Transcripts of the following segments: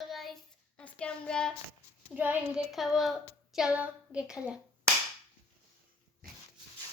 Guys, আজকে আমরা drawing দেখাবো। চলো দেখা যাক।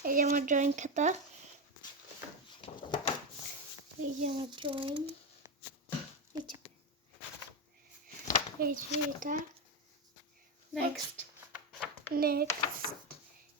এই যে আমার ড্রয়িং খাতা, এই যে আমার ড্রয়িং, এই যে এটা, নেক্সট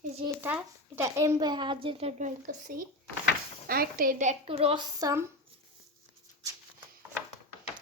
এই যে এটা এমবে হাত যেটা ড্রয়িং করছি, আরেকটা এটা একটু রসাম,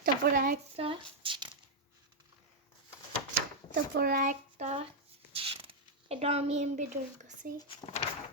তারপরে আরেকটা এটা আমি এমবি ড্রয়িং করছি,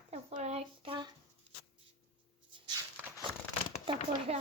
তারপরে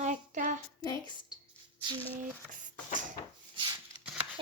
আরেকটা নেক্সট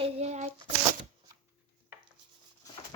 এই যে আরেকটা,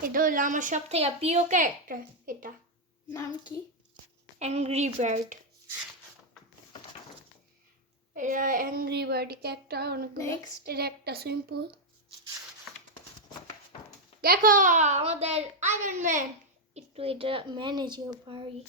এটা হলো আমার সব থেকে প্রিয় ক্যারেক্টার। এটা নাম কি? Angry bird. এটা অ্যাংরি বার্ড ক্যারেক্টার। অনেক নেক্সট এটা একটা সুইমিং পুল। দেখো আমাদের আয়রন ম্যান, একটু এটা ম্যানেজও পারি।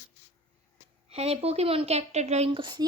হ্যাঁ, পোকেমন ক্যারেক্টার ড্রয়িং করছি।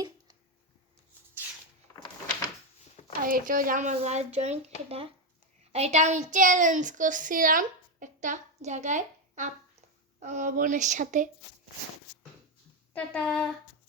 আর এটা হচ্ছে আমার লাস্ট ড্রয়িং। এটা আমি চ্যালেঞ্জ করছিলাম একটা জায়গায় আমার বোনের সাথে। টাটা।